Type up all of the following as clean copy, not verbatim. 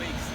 weeks.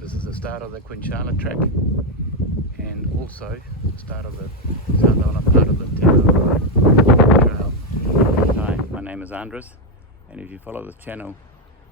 This is the start of the Quinchala track and also the start of the South Island part of the Araroa trail. Hi, my name is Andres, and if you follow this channel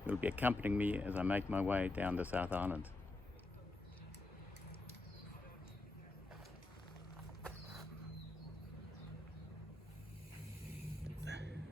you'll be accompanying me as I make my way down the South Island.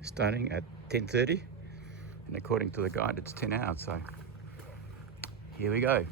Starting at 10:30 and according to the guide it's 10 hours, so here we go.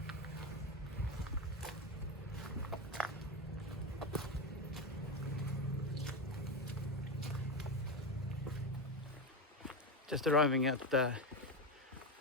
Just arriving at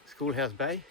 Schoolhouse Bay.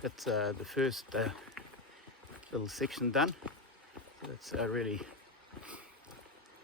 That's the first little section done. So that's a really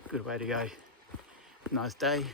good way to go. Nice day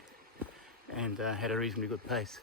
and had a reasonably good pace.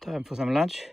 Time for some lunch.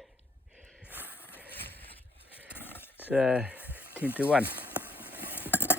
It's 10 to 1.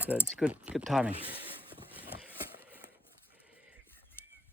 So it's good timing.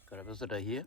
Got a visitor here.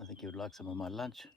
I think he would like some of my lunch.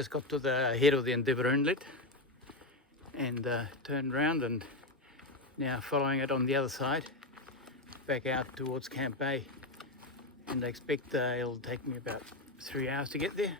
just got to the head of the Endeavour Inlet and turned around, and now following it on the other side back out towards Camp Bay, and I expect it'll take me about 3 hours to get there,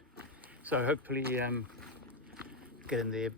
so hopefully get in there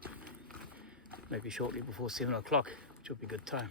maybe shortly before 7 o'clock, which will be a good time.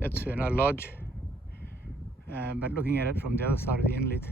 That's Furno Lodge, but looking at it from the other side of the inlet.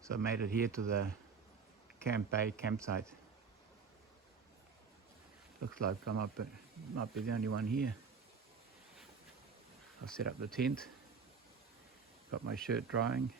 So I made it here to the Camp Bay campsite. Looks like I might be the only one here. I've set up the tent, got my shirt drying,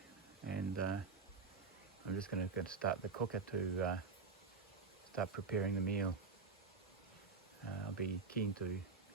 and I'm just going to start the cooker to start preparing the meal. I'll be keen to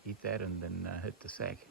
eat that and then hit the sack.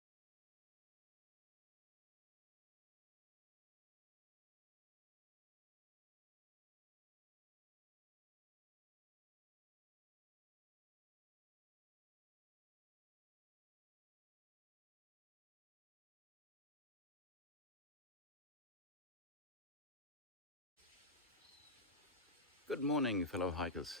Good morning, fellow hikers.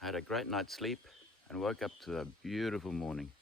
I had a great night's sleep and woke up to a beautiful morning.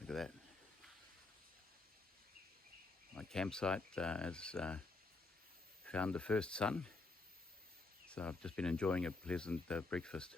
Look at that. My campsite has found the first sun, so I've just been enjoying a pleasant breakfast.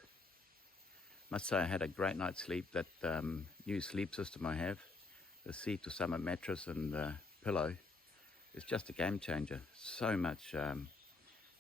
Must say I had a great night's sleep. That new sleep system I have, the Sea to Summit mattress and pillow, is just a game changer. So much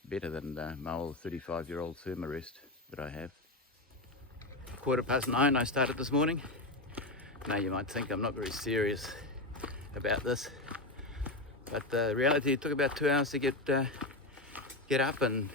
better than my old 35-year-old Thermarest that I have. 9:15 I started this morning. Now you might think I'm not very serious about this, but the reality, it took about 2 hours to get up and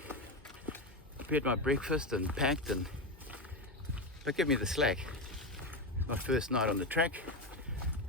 prepared my breakfast and packed, and but give me the slack. My first night on the track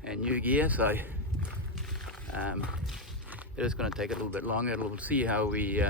and new gear, so it is going to take a little bit longer. We'll see how we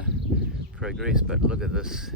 progress, but look at this.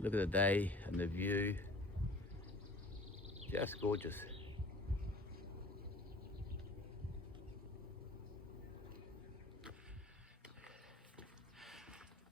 Look at the day and the view. Just gorgeous.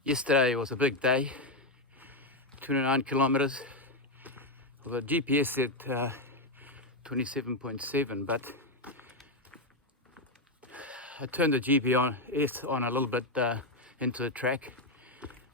Yesterday was a big day, 29 kilometers. Well, the GPS said 27.7, but I turned the GPS on a little bit into the track.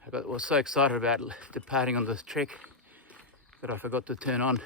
I was so excited about departing on this trek that I forgot to turn on.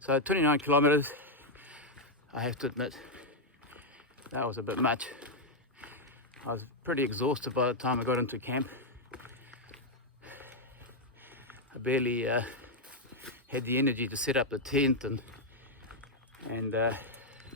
So 29 kilometers, I have to admit, that was a bit much. I was pretty exhausted by the time I got into camp. I barely had the energy to set up the tent and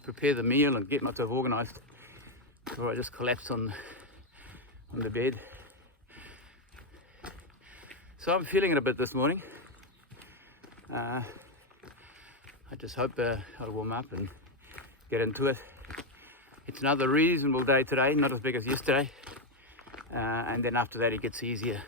prepare the meal and get myself organised, so I just collapsed on the bed. So I'm feeling it a bit this morning. I just hope I'll warm up and get into it. It's another reasonable day today, not as big as yesterday, and then after that it gets easier.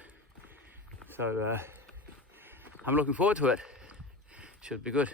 So I'm looking forward to it. Should be good.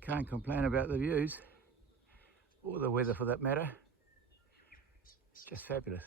Can't complain about the views, or the weather for that matter. Just fabulous.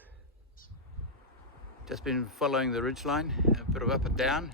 Just been following the ridgeline, a bit of up and down,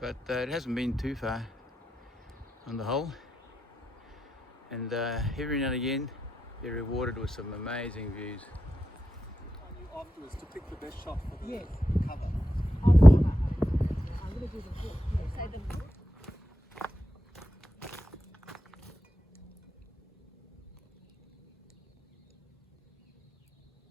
but it hasn't been too far on the whole. And every now and again you're rewarded with some amazing views. Afterwards to pick the best shot for the cover. I'm going to do the book. Say the book.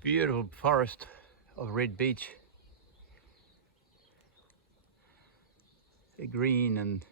Beautiful forest of red beech. The green and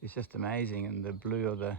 it's just amazing, and the blue of the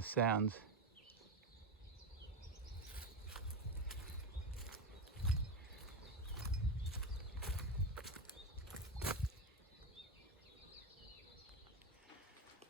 sounds.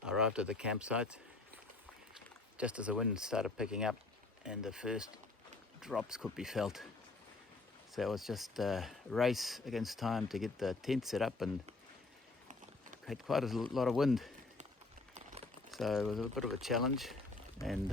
I arrived at the campsite just as the wind started picking up and the first drops could be felt. So it was just a race against time to get the tent set up, and had quite a lot of wind. So it was a bit of a challenge, and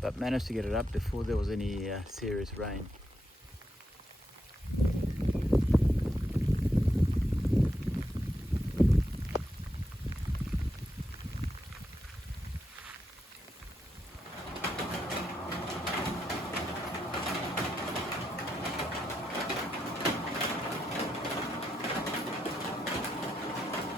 but managed to get it up before there was any serious rain.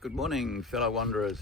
Good morning, fellow wanderers.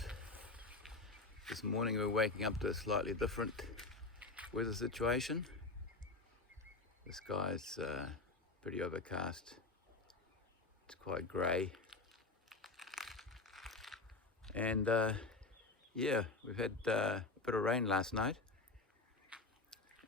This morning we're waking up to a slightly different weather situation. The sky's pretty overcast. It's quite grey. And yeah, we've had a bit of rain last night,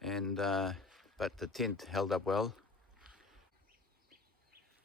and but the tent held up well.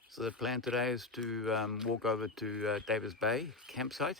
So the plan today is to walk over to Davis Bay campsite,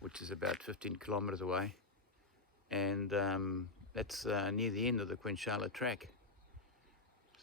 which is about 15 kilometres away, and that's near the end of the Quinshala track.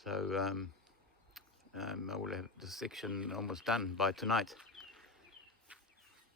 So I will have this section almost done by tonight.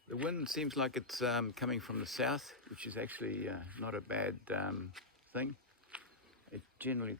The wind seems like it's coming from the south, which is actually not a bad thing. It generally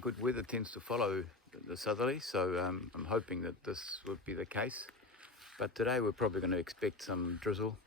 good weather tends to follow the southerly, so I'm hoping that this would be the case. But today we're probably going to expect some drizzle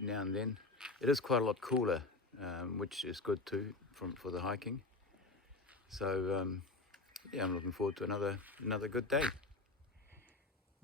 now and then. It is quite a lot cooler, which is good too for the hiking. So yeah, I'm looking forward to another good day.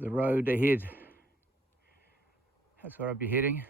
The road ahead, that's where I'll be heading.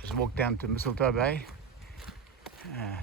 Just walked down to Mistletoe Bay,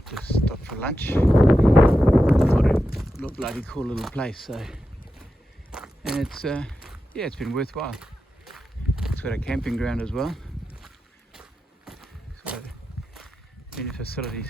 just stopped for lunch. Thought it looked like a cool little place, so, and it's yeah, it's been worthwhile. It's got a camping ground as well. It's got many facilities.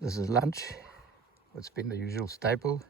This is lunch. What's been the usual staple: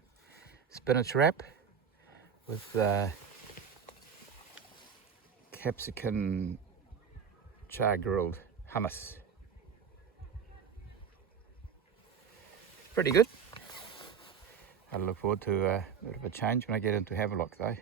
spinach wrap with capsicum char grilled hummus. Pretty good. I look forward to a bit of a change when I get into Havelock though.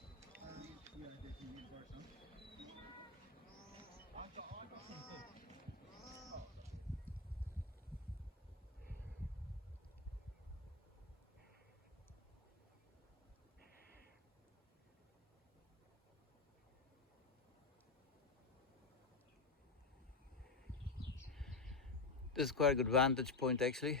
This is quite a good vantage point actually,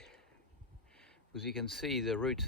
because you can see the route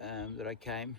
that I came.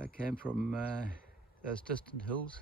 I came from those distant hills,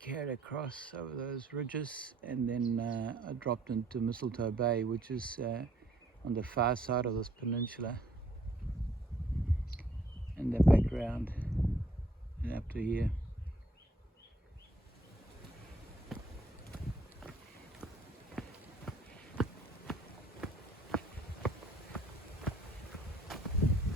carried across over those ridges, and then I dropped into Mistletoe Bay, which is on the far side of this peninsula, and the background, and up to here.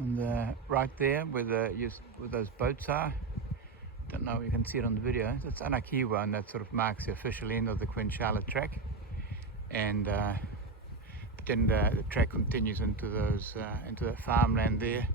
And right there where where those boats are, don't know if you can see it on the video, it's Anakiwa, and that sort of marks the official end of the Queen Charlotte track. And then the track continues into into the farmland there,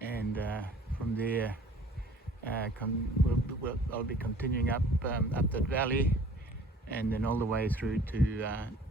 and from there I'll be continuing up that valley, and then all the way through to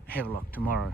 Havelock tomorrow.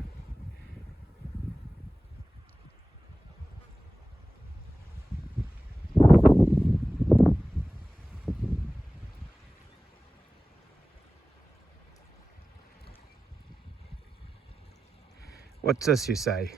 What's this, you say?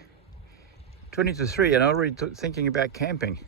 20 to 3 and already thinking about camping.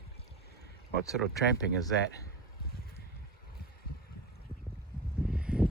What sort of tramping is that?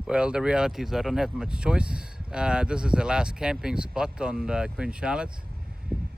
Well, the reality is I don't have much choice. This is the last camping spot on Queen Charlotte,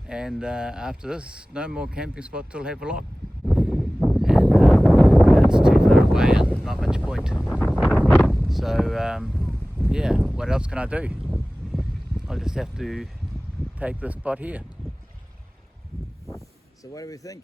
and after this, no more camping spot till Havelock. And that's too far away and not much point. So yeah, what else can I do? I'll just have to take this spot here. So what do we think?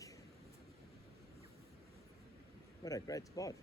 What a great spot.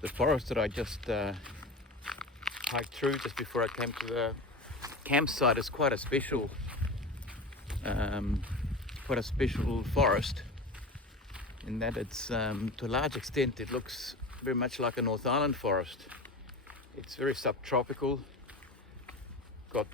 The forest that I just hiked through just before I came to the campsite is quite a special forest, in that it's to a large extent it looks very much like a North Island forest. It's very subtropical, got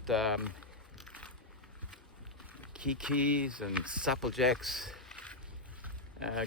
kikis and supplejacks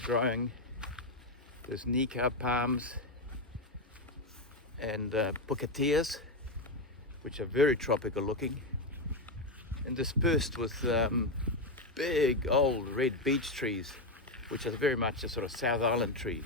growing. There's nika palms and pukateas, which are very tropical looking, and dispersed with big old red beech trees, which is very much a sort of South Island tree.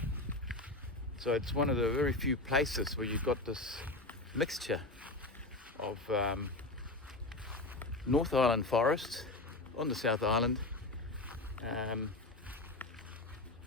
So it's one of the very few places where you've got this mixture of North Island forests on the South Island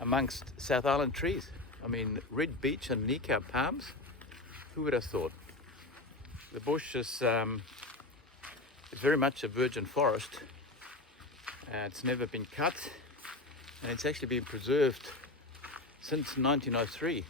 amongst South Island trees. I mean, red beech and nika palms, who would have thought? The bush is very much a virgin forest. It's never been cut, and it's actually been preserved since 1903.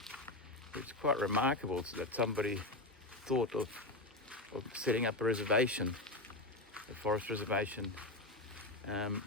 It's quite remarkable that somebody thought of setting up a reservation, a forest reservation,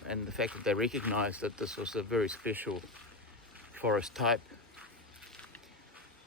and the fact that they recognised that this was a very special forest type.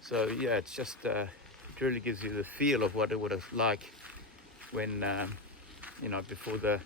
So yeah, it's just it really gives you the feel of what it would have like when you know, before the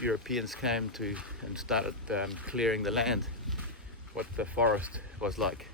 Europeans came to and started clearing the land, what the forest was like.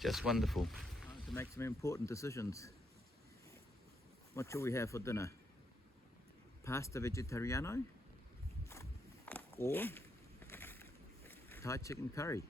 Just wonderful. To make some important decisions. What shall we have for dinner? Pasta vegetariano or Thai chicken curry?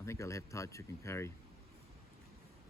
I think I'll have Thai chicken curry.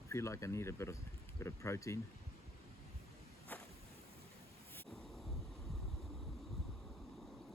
I feel like I need a bit of protein.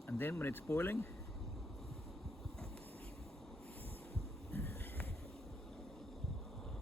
And then when it's boiling,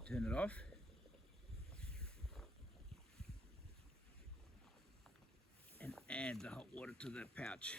turn it off. And add the hot water to the pouch.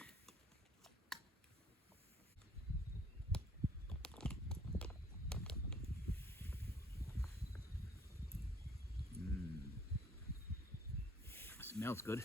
Smells good.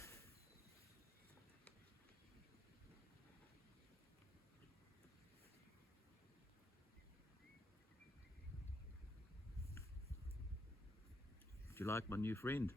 Do you like my new friend?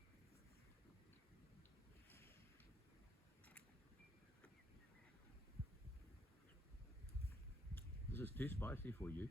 This is too spicy for you.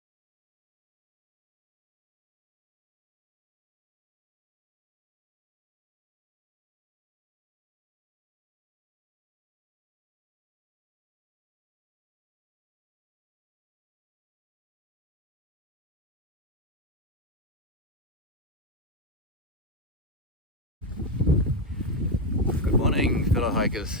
Good morning, fellow hikers.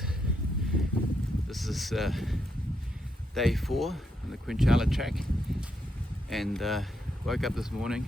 This is day 4 on the Quinchala track, and woke up this morning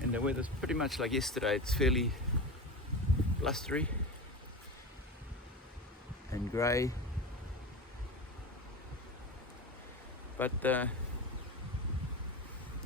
and the weather's pretty much like yesterday. It's fairly blustery and grey, but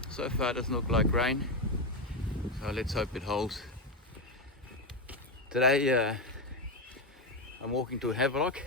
so far it doesn't look like rain, so let's hope it holds. Today I'm walking to Havelock,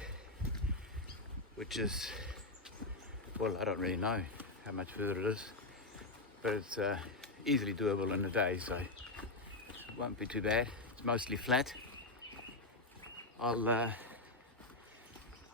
which is, well, I don't really know how much further it is, but it's easily doable in a day, so it won't be too bad. It's mostly flat. I'll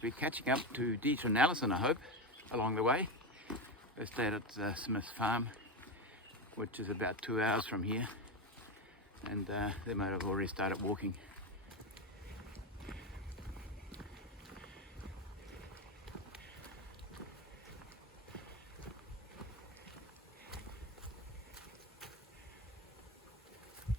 be catching up to Dieter and Alison, I hope, along the way. They stayed at Smith's Farm, which is about 2 hours from here, and they might have already started walking.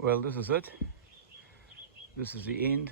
Well, this is it. This is the end,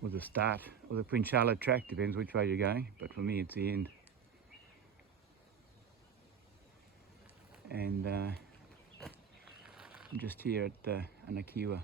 or the start of the Quinchala track, depends which way you're going, but for me it's the end. And I'm just here at Anakiwa.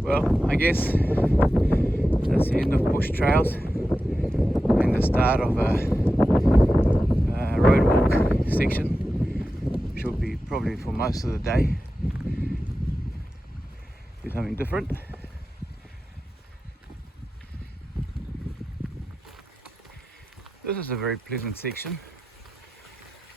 Well, I guess that's the end of bush trails and the start of a road walk section, which will be probably for most of the day. Do something different. This is a very pleasant section.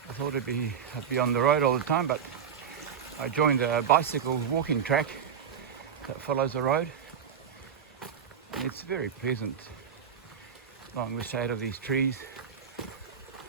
I thought I'd be on the road all the time, but I joined a bicycle walking track that follows the road, and it's very pleasant along the shade of these trees,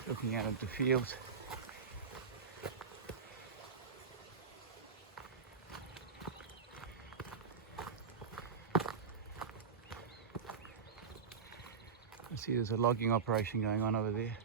looking out into fields. see there's a logging operation going on over there.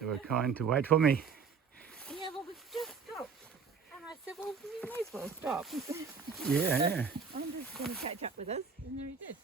They were kind to wait for me. Yeah, well, we've just stopped. And I said, well, you may as well stop. Yeah, I'm just going to catch up with us. And there he did.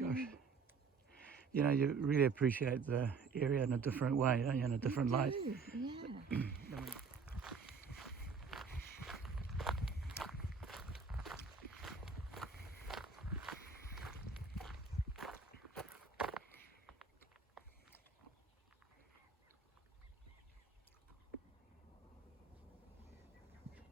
gosh. You know, you really appreciate the area in a different way, don't you, in a different light. Yeah.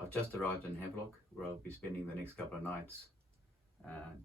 I've just arrived in Havelock, where I'll be spending the next couple of nights.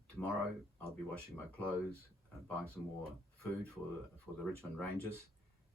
Tomorrow I'll be washing my clothes, buying some more food for the Richmond Rangers,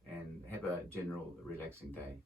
and have a general relaxing day.